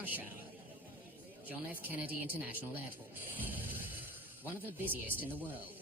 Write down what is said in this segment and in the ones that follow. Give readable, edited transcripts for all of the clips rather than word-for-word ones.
rush hour, John F. Kennedy International Airport, one of the busiest in the world.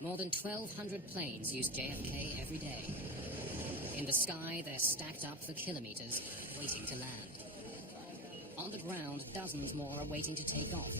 More than 1,200 planes use JFK every day. In the sky, they're stacked up for kilometers, waiting to land. On the ground, dozens more are waiting to take off.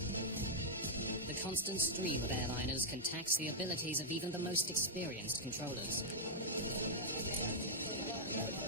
The constant stream of airliners can tax the abilities of even the most experienced controllers.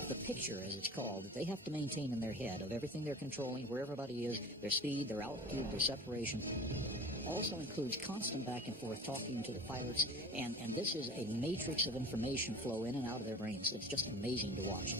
The picture, as it's called, that they have to maintain in their head of everything they're controlling, where everybody is, their speed, their altitude, their separation, also includes constant back and forth talking to the pilots, and this is a matrix of information flow in and out of their brains. It's just amazing to watch.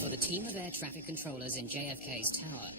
For the team of air traffic controllers in JFK's tower,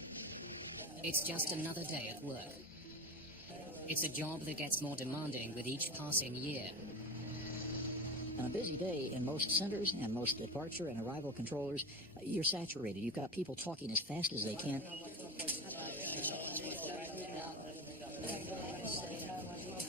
it's just another day at work. It's a job that gets more demanding with each passing year. On a busy day in most centers and most departure and arrival controllers, you're saturated. You've got people talking as fast as they can.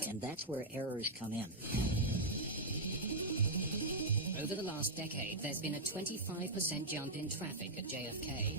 And that's where errors come in. Over the last decade, there's been a 25% jump in traffic at JFK.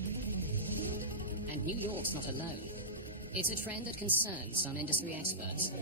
And New York's not alone. It's a trend that concerns some industry experts.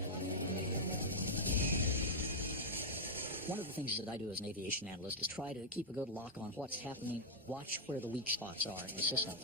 One of the things that I do as an aviation analyst is try to keep a good lock on what's happening, watch where the weak spots are in the system.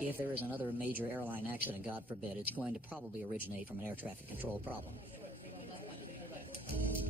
If there is another major airline accident, God forbid, it's going to probably originate from an air traffic control problem.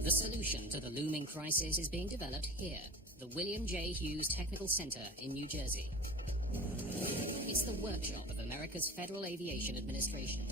The solution to the looming crisis is being developed here, the William J. Hughes Technical Center in New Jersey. It's the workshop of America's Federal Aviation Administration.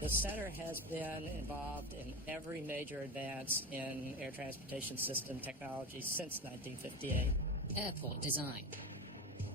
The center has been involved in every major advance in air transportation system technology since 1958. Airport design,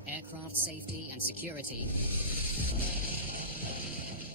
aircraft safety and security,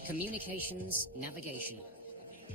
communications, navigation.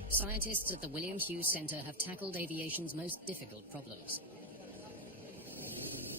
Scientists at the William Hughes Center have tackled aviation's most difficult problems.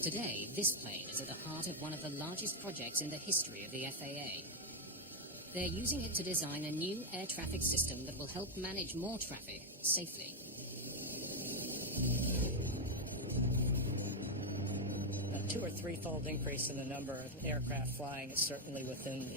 Today, this plane is at the heart of one of the largest projects in the history of the FAA. They're using it to design a new air traffic system that will help manage more traffic safely. A 2- or 3-fold increase in the number of aircraft flying is certainly within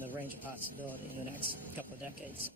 the range of possibility in the next couple of decades.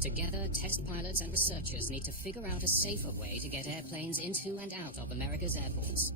Together, test pilots and researchers need to figure out a safer way to get airplanes into and out of America's airports.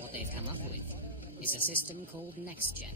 What they've come up with is a system called NextGen.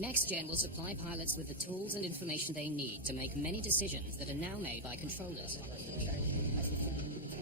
NextGen will supply pilots with the tools and information they need to make many decisions that are now made by controllers.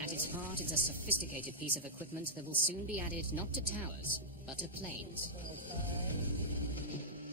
At its heart, it's a sophisticated piece of equipment that will soon be added not to towers, but to planes.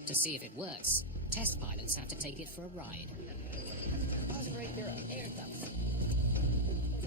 To see if it works, test pilots have to take it for a ride.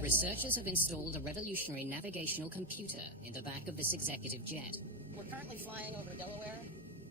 Researchers have installed a revolutionary navigational computer in the back of this executive jet. We're currently flying over Delaware.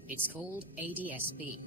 It's called ADS-B.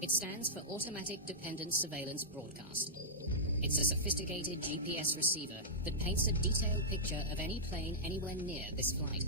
It stands for Automatic Dependent Surveillance Broadcast. It's a sophisticated GPS receiver that paints a detailed picture of any plane anywhere near this flight.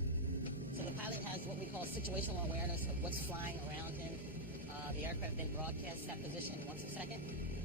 So the pilot has what we call situational awareness of what's flying around him. The aircraft then broadcasts that position once a second.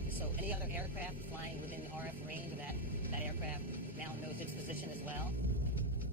So any other aircraft flying within RF range of that aircraft now knows its position as well.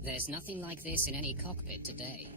There's nothing like this in any cockpit today.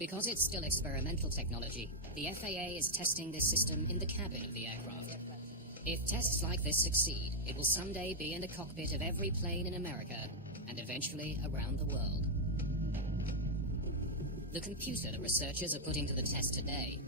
Because it's still experimental technology, the FAA is testing this system in the cabin of the aircraft. If tests like this succeed, it will someday be in the cockpit of every plane in America and eventually around the world. The computer that researchers are putting to the test today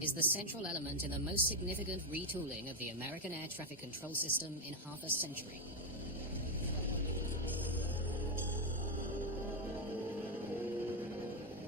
is the central element in the most significant retooling of the American air traffic control system in half a century.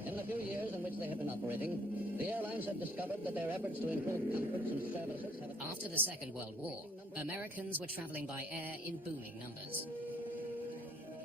In the few years in which they have been operating, the airlines have discovered that their efforts to improve comforts and services have... After the Second World War, Americans were traveling by air in booming numbers.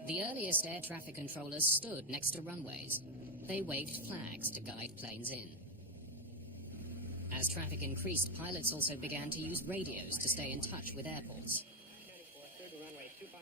The earliest air traffic controllers stood next to runways. They waved flags to guide planes in. As traffic increased, pilots also began to use radios to stay in touch with airports.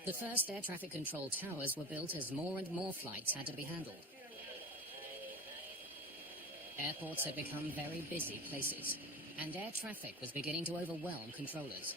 The first air traffic control towers were built as more and more flights had to be handled. Airports had become very busy places, and air traffic was beginning to overwhelm controllers.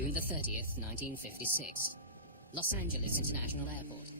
June the 30th, 1956. Los Angeles International Airport.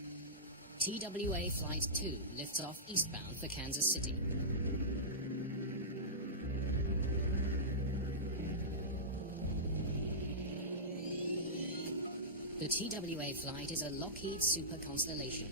TWA Flight 2 lifts off eastbound for Kansas City. The TWA flight is a Lockheed Super Constellation,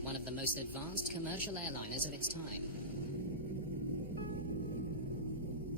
one of the most advanced commercial airliners of its time.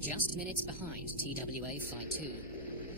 Just minutes behind TWA Flight 2,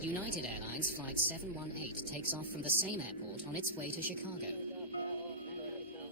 United Airlines Flight 718 takes off from the same airport on its way to Chicago.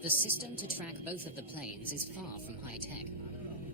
The system to track both of the planes is far from high-tech.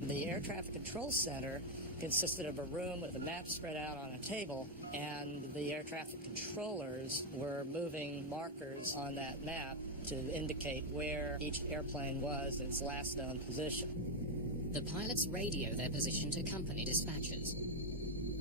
The air traffic control center consisted of a room with a map spread out on a table, and the air traffic controllers were moving markers on that map to indicate where each airplane was in its last known position. The pilots radio their position to company dispatchers.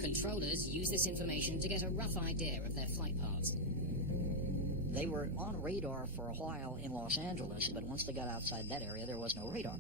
Controllers use this information to get a rough idea of their flight paths. They were on radar for a while in Los Angeles, but once they got outside that area, there was no radar.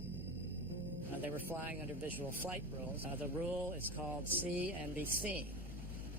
They were flying under visual flight rules. The rule is called see and be seen.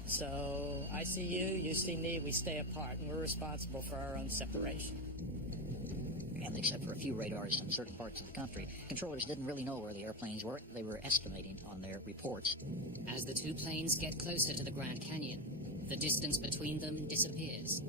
So I see you see me, we stay apart, and we're responsible for our own separation. And except for a few radars in certain parts of the country, controllers didn't really know where the airplanes were. They were estimating on their reports. As the two planes get closer to the Grand Canyon, the distance between them disappears.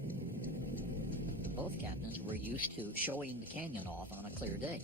Both captains were used to showing the canyon off on a clear day.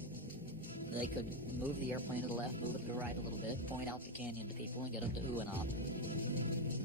They could move the airplane to the left, move it to the right a little bit, point out the canyon to people, and get them to ooh and ah.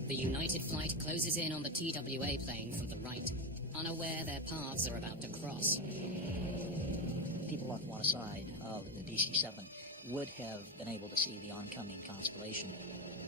The United flight closes in on the TWA plane from the right, unaware their paths are about to cross. People on one side of the DC-7 would have been able to see the oncoming constellation.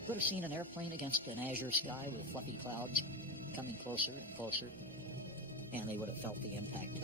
Would have seen an airplane against an azure sky with fluffy clouds coming closer and closer, and they would have felt the impact.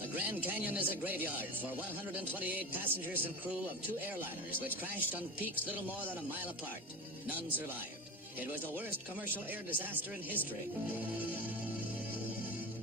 The Grand Canyon is a graveyard for 128 passengers and crew of two airliners which crashed on peaks little more than a mile apart. None survived. It was the worst commercial air disaster in history.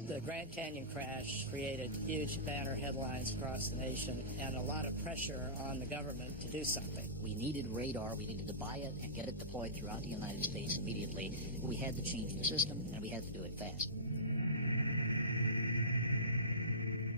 The Grand Canyon crash created huge banner headlines across the nation and a lot of pressure on the government to do something. We needed radar. We needed to buy it and get it deployed throughout the United States immediately. We had to change the system, and we had to do it fast.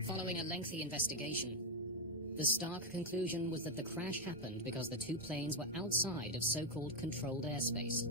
Following a lengthy investigation, the stark conclusion was that the crash happened because the two planes were outside of so-called controlled airspace.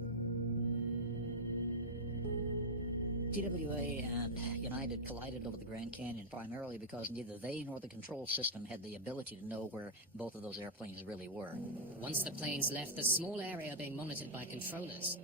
TWA and United collided over the Grand Canyon primarily because neither they nor the control system had the ability to know where both of those airplanes really were. Once the planes left the small area being monitored by controllers,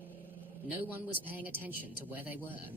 no one was paying attention to where they were.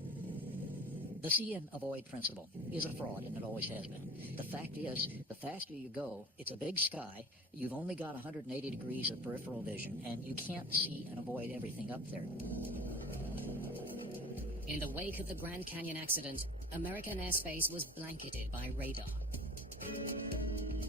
The see and avoid principle is a fraud, and it always has been. The fact is, the faster you go, it's a big sky, you've only got 180 degrees of peripheral vision, and you can't see and avoid everything up there. In the wake of the Grand Canyon accident, American airspace was blanketed by radar.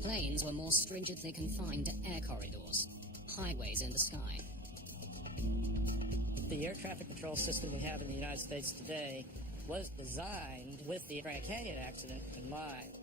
Planes were more stringently confined to air corridors, highways in the sky. The air traffic control system we have in the United States today was designed with the Grand Canyon accident in mind.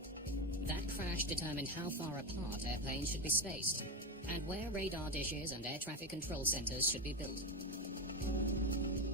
That crash determined how far apart airplanes should be spaced, and where radar dishes and air traffic control centers should be built.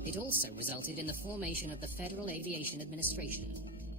It also resulted in the formation of the Federal Aviation Administration,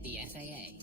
the FAA.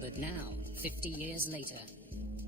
But now, 50 years later,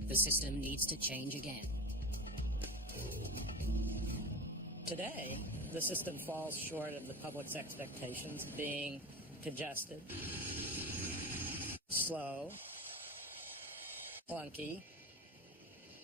the system needs to change again. Today, the system falls short of the public's expectations, being congested, slow, clunky,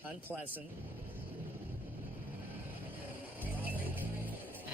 unpleasant.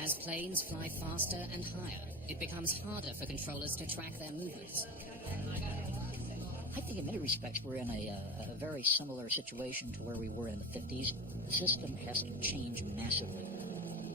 As planes fly faster and higher, it becomes harder for controllers to track their movements. I think in many respects we're in a very similar situation to where we were in the 50s. The system has to change massively.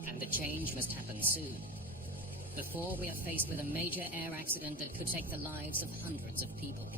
And the change must happen soon, before we are faced with a major air accident that could take the lives of hundreds of people.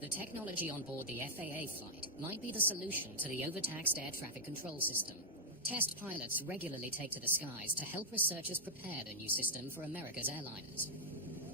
The technology on board the FAA flight might be the solution to the overtaxed air traffic control system. Test pilots regularly take to the skies to help researchers prepare the new system for America's airliners.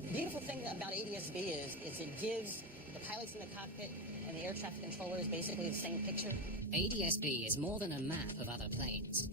The beautiful thing about ADS-B is it gives the pilots in the cockpit and the air traffic controller is basically the same picture? ADS-B is more than a map of other planes.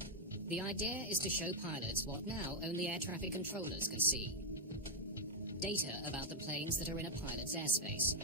The idea is to show pilots what now only air traffic controllers can see. Data about the planes that are in a pilot's airspace.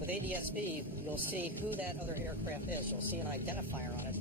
With ADS-B, you'll see who that other aircraft is. You'll see an identifier on it.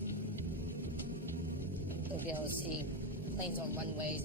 You'll be able to see planes on runways.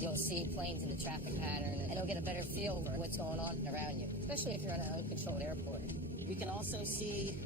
You'll see planes in the traffic pattern, and you'll get a better feel for what's going on around you, especially if you're at an uncontrolled airport. We can also see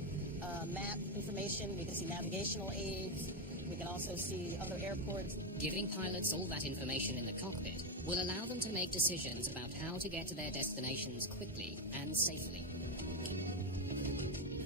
map information. We can see navigational aids. We can also see other airports. Giving pilots all that information in the cockpit will allow them to make decisions about how to get to their destinations quickly and safely.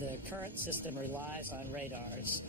The current system relies on radars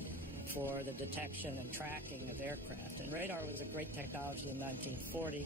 for the detection and tracking of aircraft. And radar was a great technology in 1940,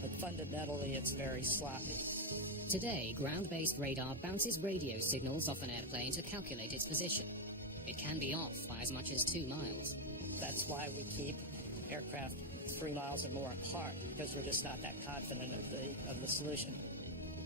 but fundamentally it's very sloppy. Today, ground-based radar bounces radio signals off an airplane to calculate its position. It can be off by as much as 2 miles. That's why we keep aircraft 3 miles or more apart, because we're just not that confident of the solution.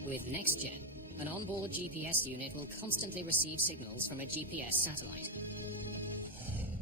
With NextGen, an onboard GPS unit will constantly receive signals from a GPS satellite.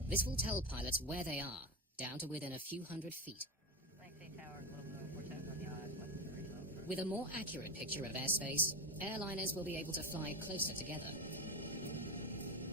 This will tell pilots where they are, down to within a few hundred feet. With a more accurate picture of airspace, airliners will be able to fly closer together.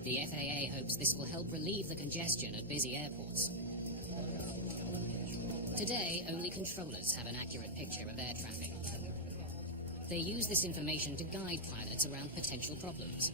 The FAA hopes this will help relieve the congestion at busy airports. Today, only controllers have an accurate picture of air traffic. They use this information to guide pilots around potential problems.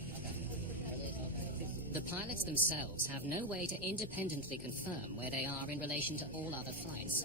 The pilots themselves have no way to independently confirm where they are in relation to all other flights.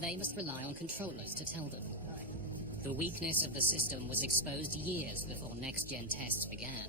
They must rely on controllers to tell them. The weakness of the system was exposed years before next-gen tests began.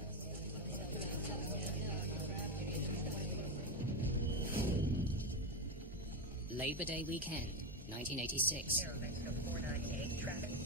Labor Day weekend, 1986.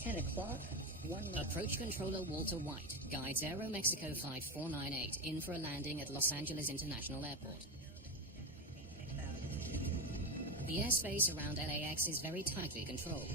10 o'clock. Approach controller Walter White guides Aeromexico Flight 498 in for a landing at Los Angeles International Airport. The airspace around LAX is very tightly controlled.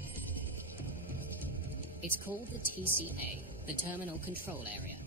It's called the TCA, the Terminal Control Area.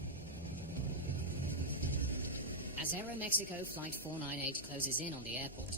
As Aeromexico Flight 498 closes in on the airport,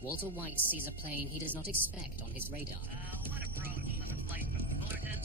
Walter White sees a plane he does not expect on his radar. One approach, 7 flight from Fullerton.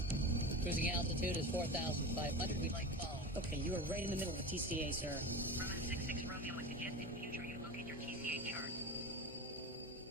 Cruising altitude is 4,500. We'd like call. Okay, you are right in the middle of the TCA, sir. From a 66 Romeo and suggest in future you look at your TCA chart.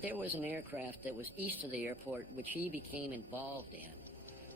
There was an aircraft that was east of the airport which he became involved in.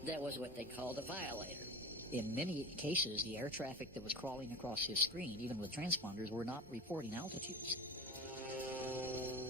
That was what they called a violator. In many cases, the air traffic that was crawling across his screen, even with transponders, were not reporting altitudes.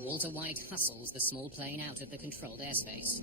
Walter White hustles the small plane out of the controlled airspace.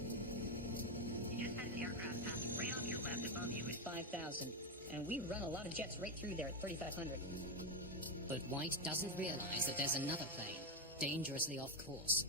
You just had the aircraft pass right off your left above you. 5,000. And we run a lot of jets right through there at 3,500. But White doesn't realize that there's another plane, dangerously off course.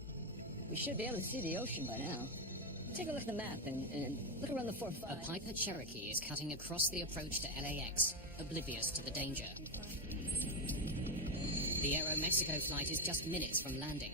We should be able to see the ocean by now. Take a look at the map and look around the 4-5. A Piper Cherokee is cutting across the approach to LAX, oblivious to the danger. The Aeromexico flight is just minutes from landing.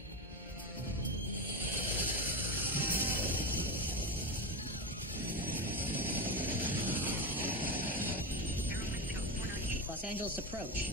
Los Angeles approach.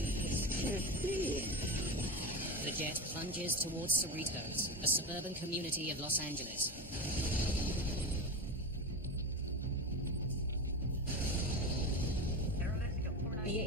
The jet plunges towards Cerritos, a suburban community of Los Angeles.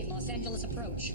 Los Angeles approach.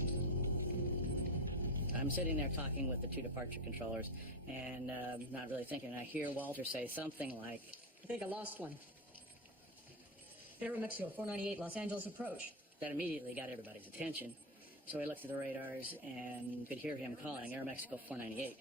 I'm sitting there talking with the two departure controllers and not really thinking. I hear Walter say something like, I think I lost one. Aeromexico 498 Los Angeles approach. that immediately got everybody's attention. So I looked at the radars and could hear him calling Aeromexico 498.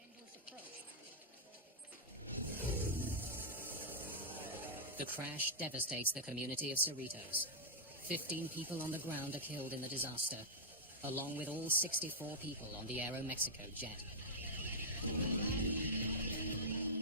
The crash devastates the community of Cerritos. 15 people on the ground are killed in the disaster, along with all 64 people on the Aeromexico jet.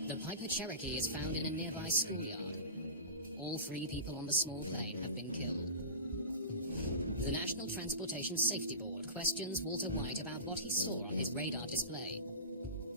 The Piper Cherokee is found in a nearby schoolyard. All 3 people on the small plane have been killed. The National Transportation Safety Board questions Walter White about what he saw on his radar display.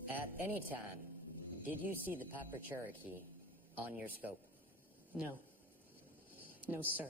At any time, did you see the Piper Cherokee on your scope? No. No, sir.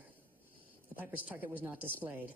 The Piper's target was not displayed.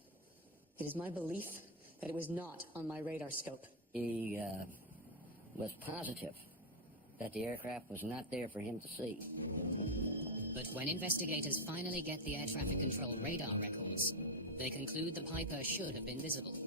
It is my belief that it was not on my radar scope. He was positive that the aircraft was not there for him to see. But when investigators finally get the air traffic control radar records, they conclude the Piper should have been visible.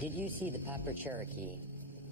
Did you see the Piper Cherokee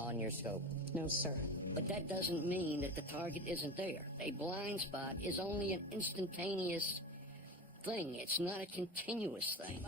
on your scope? No, sir. But that doesn't mean that the target isn't there. A blind spot is only an instantaneous thing. It's not a continuous thing.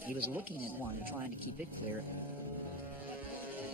He was looking at one and trying to keep it clear.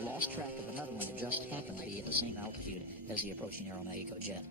Lost track of another one that just happened to be at the same altitude as the approaching Aeromexico jet.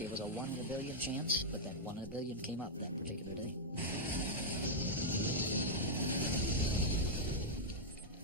It was a 1 in a billion chance, but that 1 in a billion came up that particular day.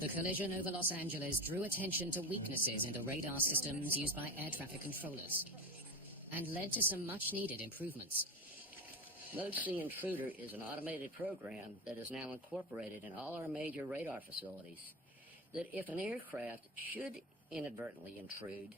The collision over Los Angeles drew attention to weaknesses in the radar systems used by air traffic controllers and led to some much-needed improvements. Mode C Intruder is an automated program that is now incorporated in all our major radar facilities, that if an aircraft should inadvertently intrude,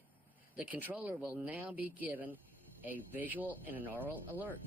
the controller will now be given a visual and an oral alert,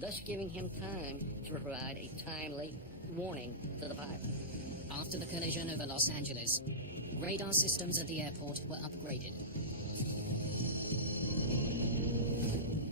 thus giving him time to provide a timely warning to the pilot. After the collision over Los Angeles, radar systems at the airport were upgraded.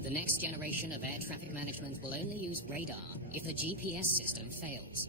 The next generation of air traffic management will only use radar if the GPS system fails.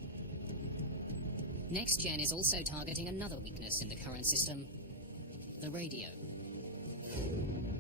NextGen is also targeting another weakness in the current system, the radio.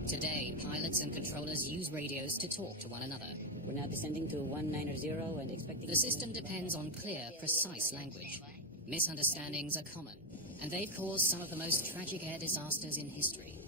Today, pilots and controllers use radios to talk to one another. We're now descending to 190 and expecting... The system depends on clear, precise language. Misunderstandings are common, and they've caused some of the most tragic air disasters in history.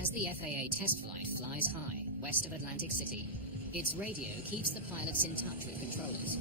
As the FAA test flight flies high, west of Atlantic City, its radio keeps the pilots in touch with controllers.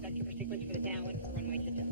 Vector for sequence for the downwind for runway 20.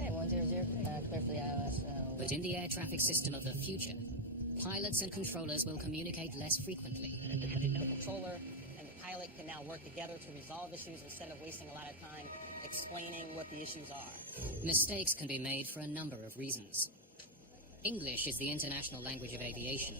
Hey, 100, clear for the ILS. But in the air traffic system of the future, pilots and controllers will communicate less frequently. The controller and the pilot can now work together to resolve issues instead of wasting a lot of time explaining what the issues are. Mistakes can be made for a number of reasons. English is the international language of aviation,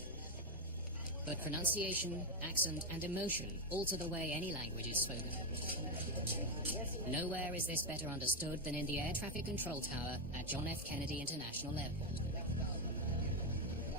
but pronunciation, accent, and emotion alter the way any language is spoken. Nowhere is this better understood than in the air traffic control tower at John F. Kennedy International Airport.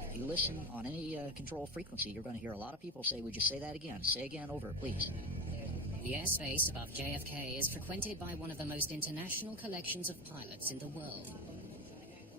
If you listen on any control frequency, you're going to hear a lot of people say, would you say that again? Say again, over, please. The airspace above JFK is frequented by one of the most international collections of pilots in the world.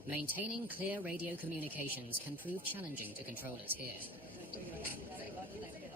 Maintaining clear radio communications can prove challenging to controllers here.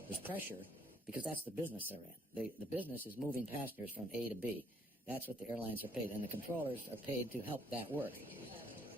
There's pressure because that's the business they're in. The business is moving passengers from A to B. That's what the airlines are paid, and the controllers are paid to help that work.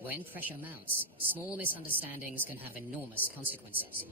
When pressure mounts, small misunderstandings can have enormous consequences.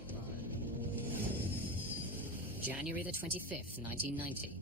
January the 25th, 1990.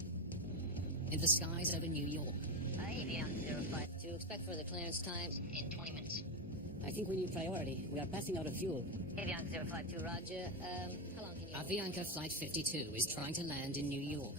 In the skies over New York. Avion 05 to expect for the clearance time in 20 minutes. I think we need priority. We are passing out of fuel. Avion 052, roger. How long can you... Avianca Flight 52 is trying to land in New York.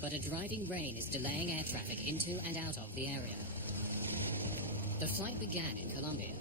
But a driving rain is delaying air traffic into and out of the area. The flight began in Colombia.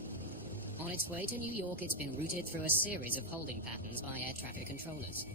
On its way to New York, it's been routed through a series of holding patterns by air traffic controllers.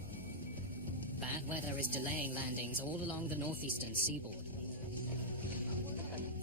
Bad weather is delaying landings all along the northeastern seaboard.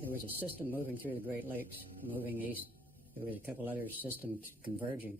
There was a system moving through the Great Lakes, moving east. There was a couple other systems converging.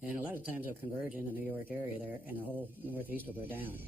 And a lot of times they'll converge in the New York area there, and the whole northeast will go down.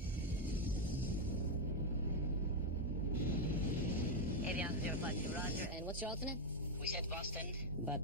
Avion 052, roger. And what's your alternate? We said Boston. But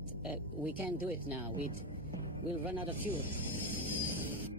we can't do it now. We'll run out of fuel.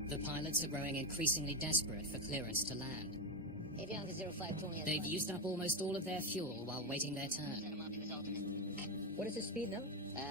The pilots are growing increasingly desperate for clearance to land. Avianca 052 only has... They've used up almost all of their fuel while waiting their turn. Set him up to his alternate. What is his speed now?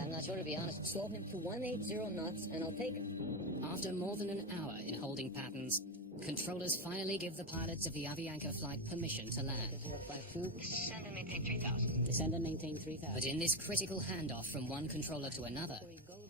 I'm not sure, to be honest. Slow him to 180 knots, and I'll take him. After more than an hour in holding patterns, controllers finally give the pilots of the Avianca flight permission to land. 052. Descend and maintain 3,000. Descend and maintain 3,000. But in this critical handoff from one controller to another,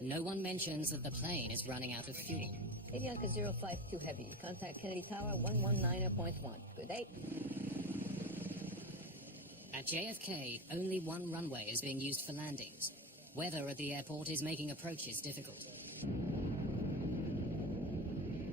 no one mentions that the plane is running out of fuel. Avianca 052 Heavy. Contact Kennedy Tower 119.1. Good day. At JFK, only one runway is being used for landings. Weather at the airport is making approaches difficult.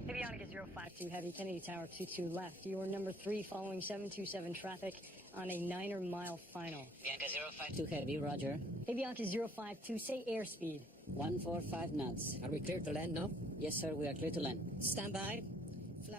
Avianca 052 Heavy, Kennedy Tower 22 left. You are number 3 following 727 traffic on a 9-mile final. Bianca 052 Heavy, roger. Hey, Bianca 052, say airspeed. 145 knots. Are we clear to land now? Yes, sir, we are clear to land. Stand by.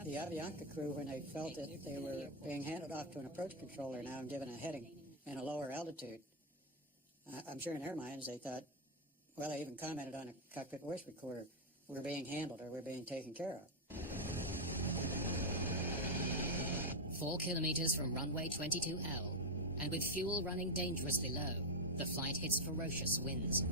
The Avianca crew, when they felt that they were being handed off to an approach controller now and given a heading and a lower altitude, I'm sure in their minds they thought, well, they even commented on a cockpit voice recorder, we're being handled or we're being taken care of. 4 kilometers from runway 22L, and with fuel running dangerously low, the flight hits ferocious winds.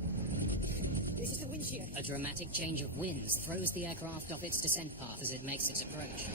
This is the wind shear. A dramatic change of winds throws the aircraft off its descent path as it makes its approach.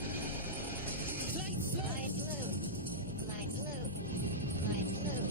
Flight slow. Flight slow. Flight slow. Flight slow.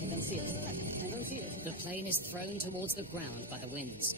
I don't see it. I don't see it. The plane is thrown towards the ground by the winds.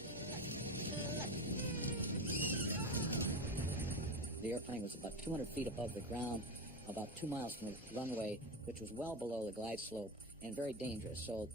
The airplane was about 200 feet above the ground, about 2 miles from the runway, which was well below the glide slope and very dangerous. So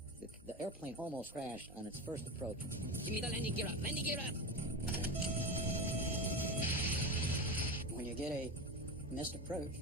the airplane almost crashed on its first approach. Give me the landing gear up. Landing gear up. When you get a missed approach,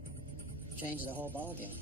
it changes the whole ballgame.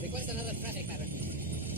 Request another traffic pattern.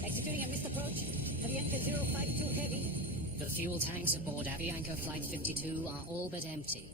Executing a missed approach. Avianca 052 Heavy. The fuel tanks aboard Avianca Flight 52 are all but empty.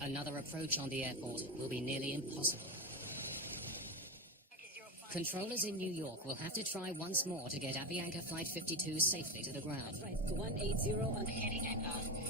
Another approach on the airport will be nearly impossible. Controllers in New York will have to try once more to get Avianca Flight 52 safely to the ground. Right, to 180 on...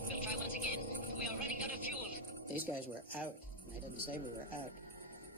We'll try once again. We are running out of fuel. These guys were out, and they didn't say we were out.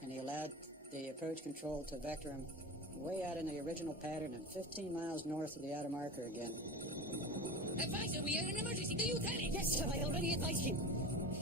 And he allowed the approach control to vector him way out in the original pattern and 15 miles north of the outer marker again. Advisor, we are in emergency. Do you tell it? Yes, sir, I already advised him.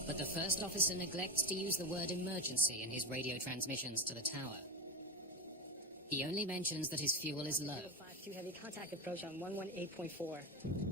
But the first officer neglects to use the word emergency in his radio transmissions to the tower. He only mentions that his fuel is low. 052 Heavy, contact approach on 118.4.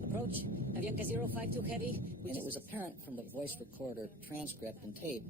Approach, Avianca 052 Heavy. And it was apparent from the voice recorder transcript and tape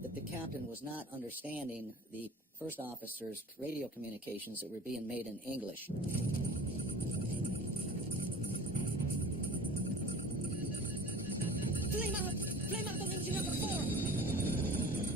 that the captain was not understanding the first officer's radio communications that were being made in English. Flame out! Flame out on engine number 4!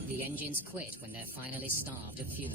The engines quit when they're finally starved of fuel.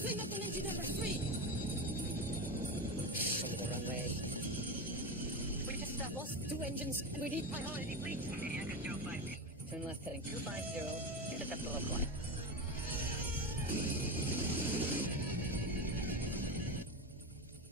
Flame out on engine number 3! Over the runway. We just lost 2 engines. We need priority, please. Avianca 052. Turn left heading 250. Intercept the local line.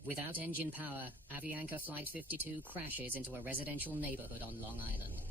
Without engine power, Avianca Flight 52 crashes into a residential neighborhood on Long Island.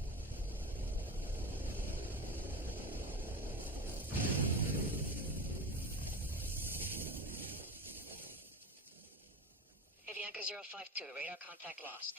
Avianca 052. Radar contact lost.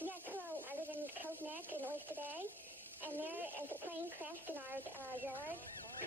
Yes, hello. I live in Cove Neck in Oyster Bay, and there is a plane crashed in our yard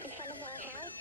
in front of our house.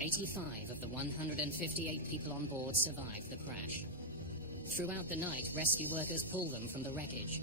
85 of the 158 people on board survived the crash. Throughout the night, rescue workers pull them from the wreckage.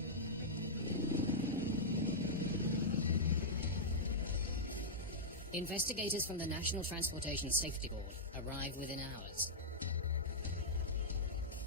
Investigators from the National Transportation Safety Board arrive within hours.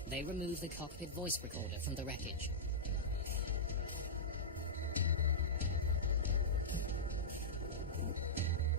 They remove the cockpit voice recorder from the wreckage.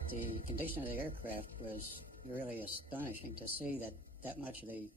The condition of the aircraft was really astonishing to see that that much of the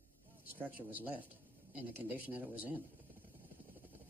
structure was left in the condition that it was in.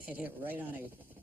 It hit right on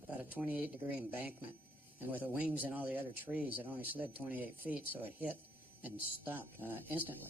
about a 28-degree embankment, and with the wings and all the other trees, it only slid 28 feet, so it hit and stopped instantly.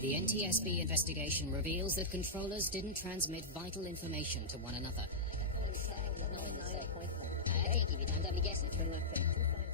The NTSB investigation reveals that controllers didn't transmit vital information to one another.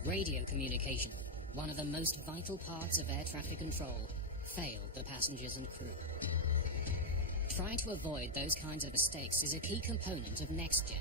Radio communication, one of the most vital parts of air traffic control, failed the passengers and crew. Trying to avoid those kinds of mistakes is a key component of NextGen.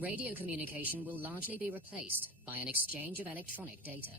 Radio communication will largely be replaced by an exchange of electronic data.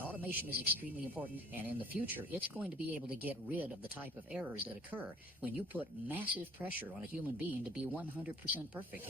Automation is extremely important, and in the future, it's going to be able to get rid of the type of errors that occur when you put massive pressure on a human being to be 100% perfect.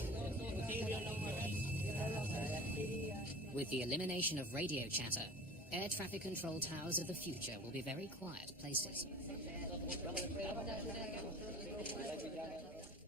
With the elimination of radio chatter, air traffic control towers of the future will be very quiet places.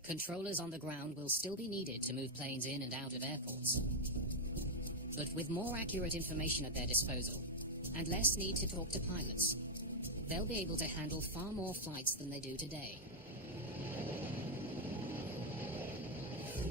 Controllers on the ground will still be needed to move planes in and out of airports. But with more accurate information at their disposal, and less need to talk to pilots, they'll be able to handle far more flights than they do today.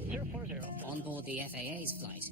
040. On board the FAA's flight,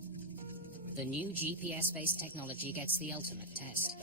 the new GPS-based technology gets the ultimate test.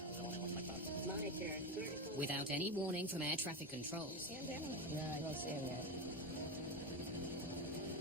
Without any warning from air traffic control, No, I don't see him yet.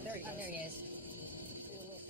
There he goes. There he is.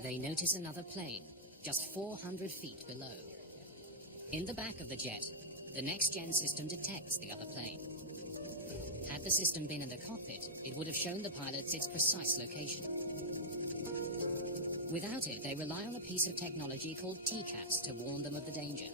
they notice another plane, just 400 feet below. In the back of the jet, the next-gen system detects the other plane. Had the system been in the cockpit, it would have shown the pilots its precise location. Without it, they rely on a piece of technology called TCAS to warn them of the danger.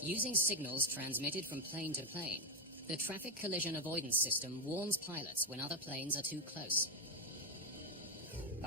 Using signals transmitted from plane to plane, the traffic collision avoidance system warns pilots when other planes are too close.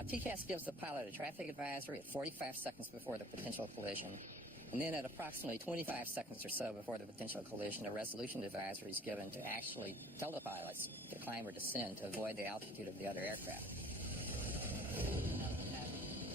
TCAS gives the pilot a traffic advisory at 45 seconds before the potential collision. And then at approximately 25 seconds or so before the potential collision, a resolution advisory is given to actually tell the pilots to climb or descend to avoid the altitude of the other aircraft.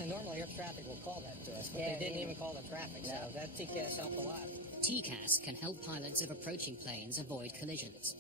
And normally air traffic will call that to us, but Yeah, they didn't yeah. even call the traffic, so that TCAS helped a lot. TCAS can help pilots of approaching planes avoid collisions.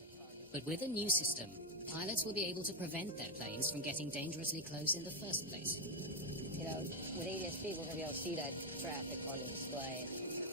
But with a new system, pilots will be able to prevent their planes from getting dangerously close in the first place. You know, with ADSB, we're going to be able to see that traffic on the display.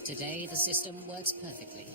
Today, the system works perfectly.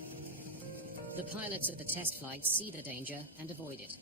The pilots of the test flights see the danger and avoid it.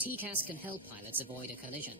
TCAS can help pilots avoid a collision,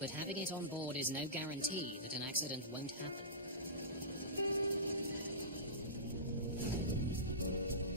but having it on board is no guarantee that an accident won't happen.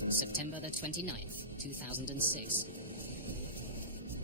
September the 29th, 2006.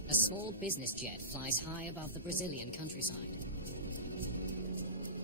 A small business jet flies high above the Brazilian countryside.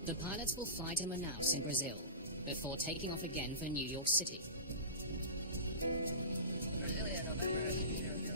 The pilots will fly to Manaus in Brazil before taking off again for New York City.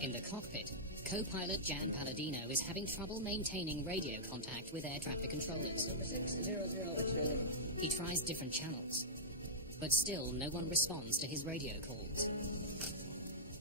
In the cockpit, co-pilot Jan Palladino is having trouble maintaining radio contact with air traffic controllers. Number 600, X-ray limit. He tries different channels, but still no one responds to his radio calls.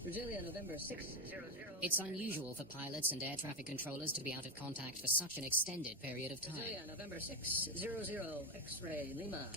Brasilia, November 600. It's unusual for pilots and air traffic controllers to be out of contact for such an extended period of time. Brasilia, November 600, X-ray Lima.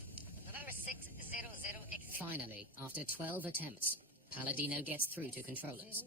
November 600 X-ray. Finally, after 12 attempts, Palladino gets through to controllers.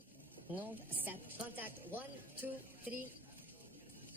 No, set. Contact 1, 2, 3,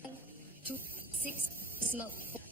1, 2, 6,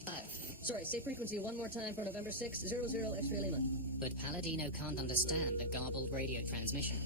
5. Sorry, say frequency one more time for November 600, X-ray Lima. But Palladino can't understand the garbled radio transmission.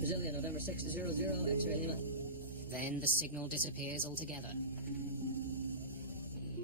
Brasilia, November 600, X-ray Lima. Then the signal disappears altogether.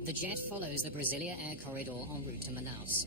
The jet follows the Brasilia air corridor en route to Manaus.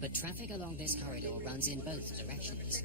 But traffic along this corridor runs in both directions.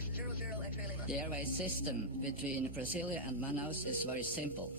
The airway system between Brasilia and Manaus is very simple.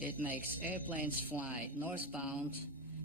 It makes airplanes fly northbound,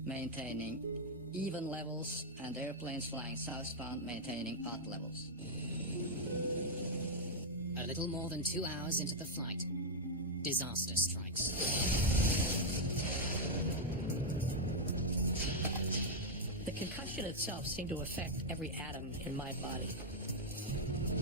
maintaining even levels, and airplanes flying southbound, maintaining odd levels. A little more than 2 hours into the flight, disaster strikes. The concussion itself seemed to affect every atom in my body.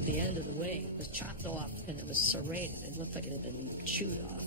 The end of the wing was chopped off and it was serrated. It looked like it had been chewed off.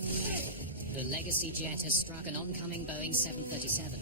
The Legacy jet has struck an oncoming Boeing 737,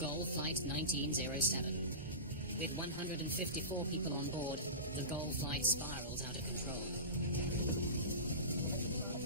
Goal Flight 1907. With 154 people on board, the Goal flight spirals out of control.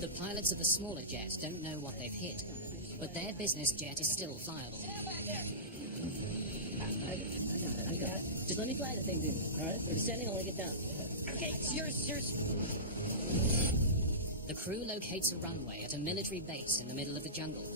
The pilots of the smaller jet don't know what they've hit, but their business jet is still flyable. I got it. Just let me fly the thing, dude. All right? We're descending, I'll let it down. Okay, yours. The crew locates a runway at a military base in the middle of the jungle.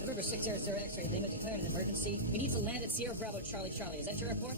November 600 X-ray Lima declared an emergency. We need to land at Sierra Bravo Charlie Charlie. Is that your report?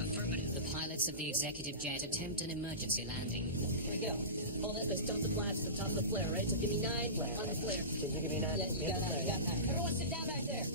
Affirmative. The pilots of the executive jet attempt an emergency landing. Here we go. Hold it, there's tons of flaps at the top of the flare, right? So give me 9 on the flare. Did you give me 9? Yeah, you got 9. Everyone sit down back there.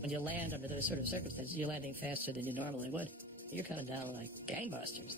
When you land under those sort of circumstances, you're landing faster than you normally would. You're coming down like gangbusters.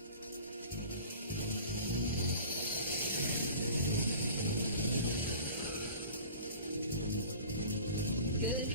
Good.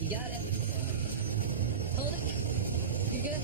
You got it. Hold it. You good?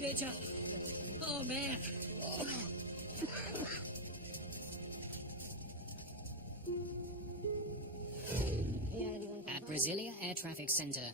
Good job. Oh, man. At Brasilia Air Traffic Center,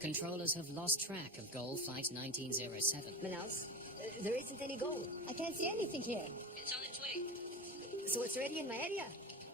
controllers have lost track of goal flight 1907. Manaus, there isn't any gold. I can't see anything here. It's on its way. So it's already in my area.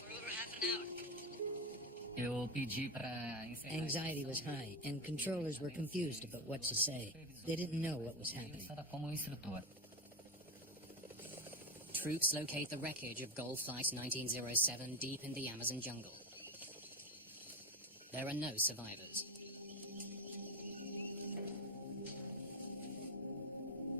For over half an hour. Anxiety was high, and controllers were confused about what to say. They didn't know what was happening. Troops locate the wreckage of goal flight 1907 deep in the Amazon jungle. There are no survivors.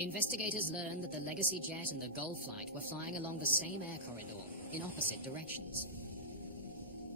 Investigators learned that the Legacy jet and the Gold flight were flying along the same air corridor in opposite directions.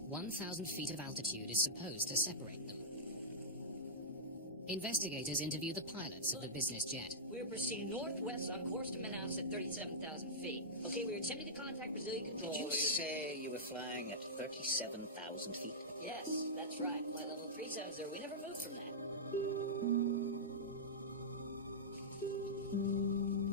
1,000 feet of altitude is supposed to separate them. Investigators interview the pilots of the business jet. We were proceeding northwest on course to Manaus at 37,000 feet. Okay, we were attempting to contact Brazilian control. Did you say you were flying at 37,000 feet? Yes, that's right. Flight level 37 we never moved from that.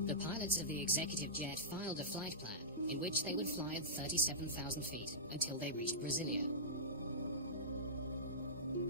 The pilots of the executive jet filed a flight plan in which they would fly at 37,000 feet until they reached Brasilia.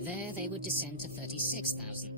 There they would descend to 36,000.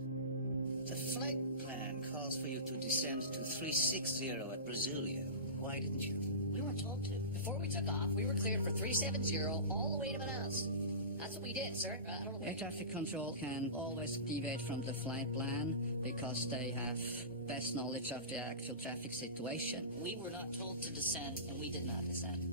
The flight plan calls for you to descend to 360 at Brasilia. Why didn't you? We weren't told to. Before we took off, we were cleared for 370 all the way to Manaus. That's what we did, sir. I don't know. Air traffic control can always deviate from the flight plan because they have best knowledge of the actual traffic situation. We were not told to descend, and we did not descend.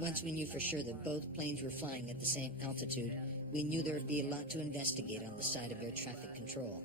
Once we knew for sure that both planes were flying at the same altitude, we knew there would be a lot to investigate on the side of air traffic control.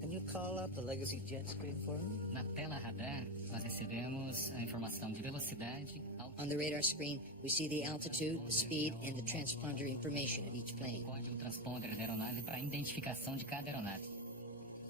Can you call up the Legacy jet screen for me? Na tela radar, nós recebemos a informação de velocidade. On the radar screen, we see the altitude, the speed, and the transponder information of each plane. Código transponder da aeronave para identificação de cada aeronave.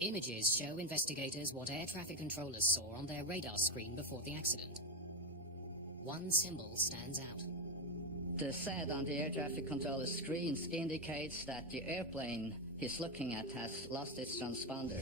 Images show investigators what air traffic controllers saw on their radar screen before the accident. One symbol stands out. The SED on the air traffic controller screens indicates that the airplane he's looking at has lost its transponder.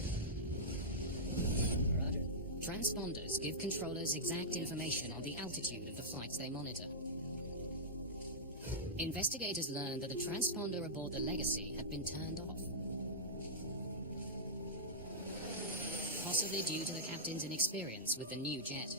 Roger. Transponders give controllers exact information on the altitude of the flights they monitor. Investigators learned that the transponder aboard the Legacy had been turned off. Possibly due to the captain's inexperience with the new jet.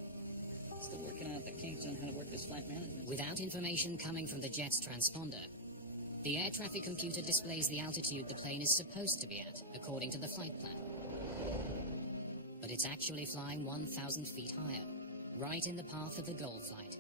Still working out the kinks on how to work this flight management. Without information coming from the jet's transponder, the air traffic computer displays the altitude the plane is supposed to be at, according to the flight plan. But it's actually flying 1,000 feet higher, right in the path of the Gold flight.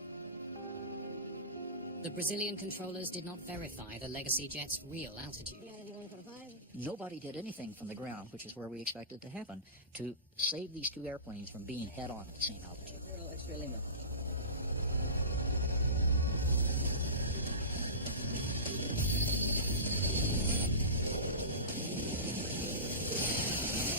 The Brazilian controllers did not verify the Legacy jet's real altitude. Nobody did anything from the ground, which is where we expected to happen, to save these two airplanes from being head-on at the same altitude.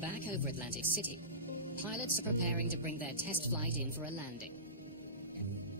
Back over Atlantic City, pilots are preparing to bring their test flight in for a landing.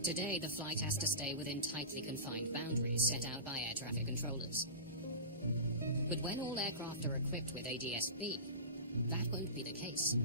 Today, the flight has to stay within tightly confined boundaries set out by air traffic controllers. But when all aircraft are equipped with ADS-B, that won't be the case.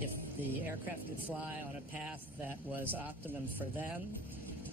If the aircraft could fly on a path that was optimum for them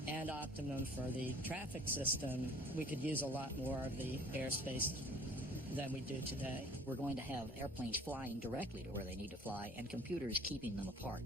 and optimum for the traffic system, we could use a lot more of the airspace than we do today. We're going to have airplanes flying directly to where they need to fly and computers keeping them apart.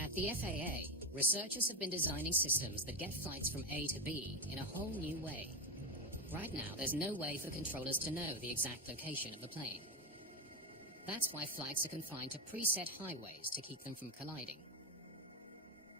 At the FAA, researchers have been designing systems that get flights from A to B in a whole new way. Right now, there's no way for controllers to know the exact location of the plane. That's why flights are confined to preset highways to keep them from colliding.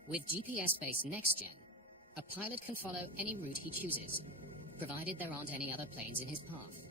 With GPS-based NextGen, a pilot can follow any route he chooses, provided there aren't any other planes in his path.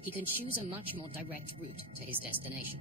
He can choose a much more direct route to his destination.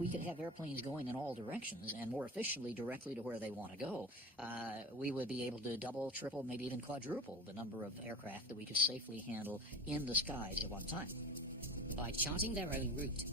we could have airplanes going in all directions and more efficiently directly to where they want to go, we would be able to double, triple, maybe even quadruple the number of aircraft that we could safely handle in the skies at one time. By charting their own route,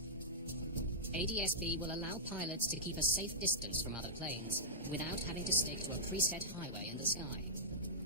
ADSB will allow pilots to keep a safe distance from other planes without having to stick to a preset highway in the sky.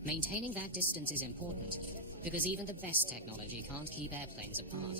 Maintaining that distance is important because even the best technology can't keep airplanes apart.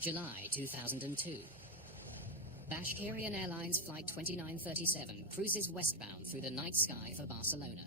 July 2002. Bashkirian Airlines Flight 2937 cruises westbound through the night sky for Barcelona.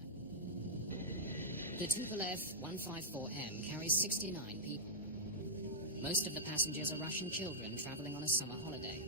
The Tupolev 154M carries 69 people. Most of the passengers are Russian children traveling on a summer holiday.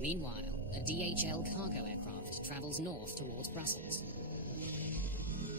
Meanwhile, a DHL cargo aircraft travels north towards Brussels.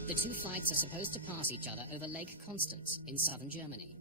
The two flights are supposed to pass each other over Lake Constance in southern Germany.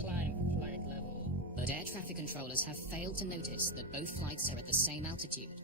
Climb flight level. But air traffic controllers have failed to notice that both flights are at the same altitude.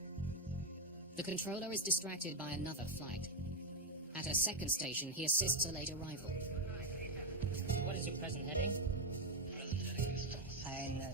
The controller is distracted by another flight. At a second station, he assists a late arrival. What is your present heading?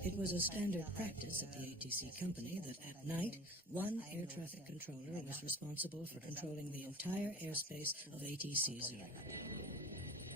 It was a standard practice at the ATC company that at night, one air traffic controller was responsible for controlling the entire airspace of ATC zone.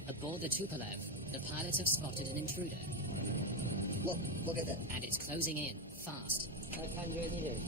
Aboard the Tupolev, the pilots have spotted an intruder. Look at that. And it's closing in, fast. 500 meters.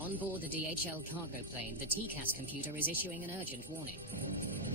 On board the DHL cargo plane, the TCAS computer is issuing an urgent warning.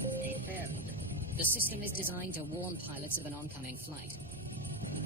Descend. The system is designed to warn pilots of an oncoming flight.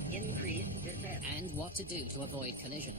Increase descent. And what to do to avoid collision.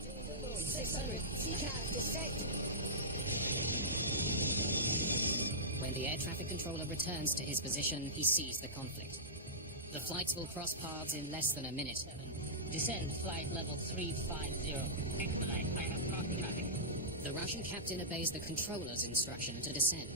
600, TCAS, descent. When the air traffic controller returns to his position, he sees the conflict. The flights will cross paths in less than a minute. Descend flight level 350. Expedite. I have crossed traffic. The Russian captain obeys the controller's instruction to descend.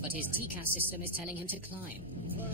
But his TCAS system is telling him to climb.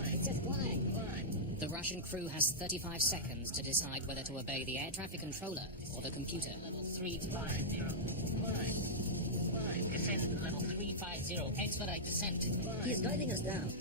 It says climb. Climb. The Russian crew has 35 seconds to decide whether to obey the air traffic controller or the computer. Level 350. Climb. Descend level 350. Expedite descent. He is guiding us down.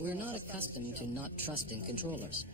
We're not accustomed to not trusting controllers.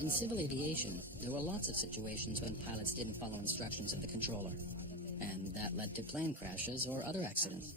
In civil aviation, there were lots of situations when pilots didn't follow instructions of the controller, and that led to plane crashes or other accidents.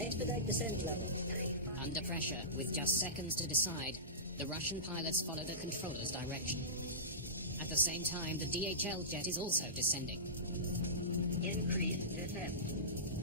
Expedite descent level. Under pressure, with just seconds to decide, the Russian pilots follow the controller's direction. At the same time, the DHL jet is also descending. Increase descent.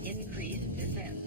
Increase descent.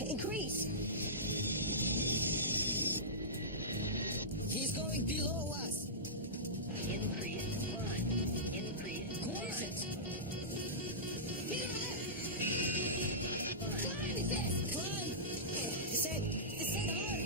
Increase. He's going below us. Increase climb. Increase Climb. climb. Climb fast. Climb. Descend. Descend hard.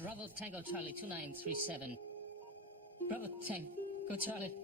Bravo Tango Charlie 2937. Bravo Tango Charlie.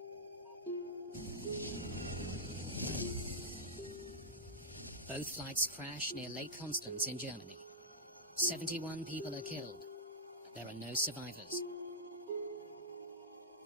Both flights crash near Lake Constance in Germany. 71 people are killed. There are no survivors.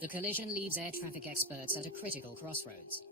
The collision leaves air traffic experts at a critical crossroads.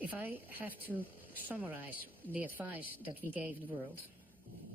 If I have to summarize the advice that we gave the world,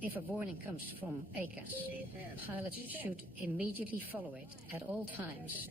if a warning comes from ACAS, pilots should immediately follow it at all times.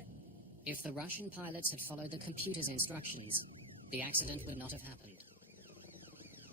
If the Russian pilots had followed the computer's instructions, the accident would not have happened.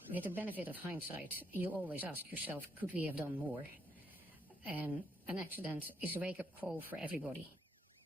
With the benefit of hindsight, you always ask yourself, could we have done more? And an accident is a wake-up call for everybody.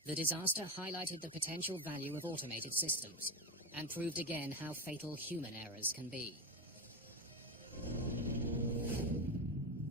The disaster highlighted the potential value of automated systems and proved again how fatal human errors can be.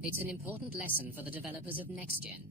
It's an important lesson for the developers of NextGen.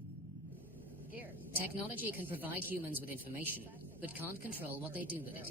Technology can provide humans with information, but can't control what they do with it.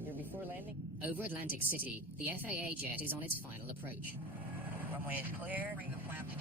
You're before landing? Over Atlantic City, the FAA jet is on its final approach. Runway is clear. Bring the flaps to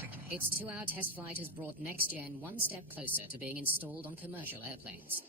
60. Its 2-hour test flight has brought NextGen one step closer to being installed on commercial airplanes.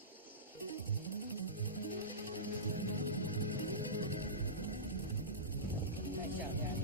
Nice job, Dad.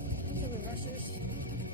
thrusters,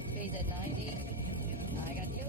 speeds at 90. I got you.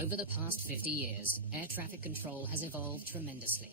Over the past 50 years, air traffic control has evolved tremendously.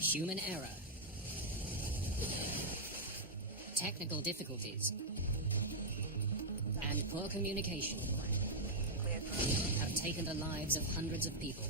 Human error, technical difficulties, and poor communication have taken the lives of hundreds of people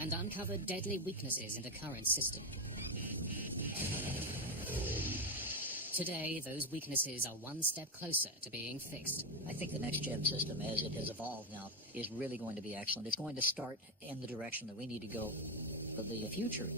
and uncovered deadly weaknesses in the current system. Today, those weaknesses are one step closer to being fixed. I think the next-gen system, as it has evolved now, is really going to be excellent. It's going to start in the direction that we need to go for the future.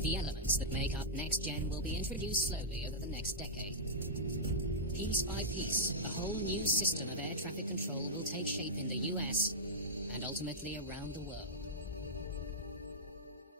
The elements that make up next gen will be introduced slowly over the next decade. Piece by piece, a whole new system of air traffic control will take shape in the US and ultimately around the world.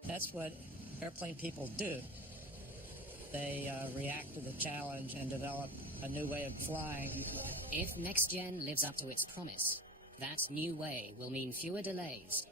That's what airplane people do. They react to the challenge and develop a new way of flying. If next gen lives up to its promise, that new way will mean fewer delays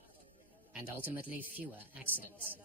and ultimately fewer accidents.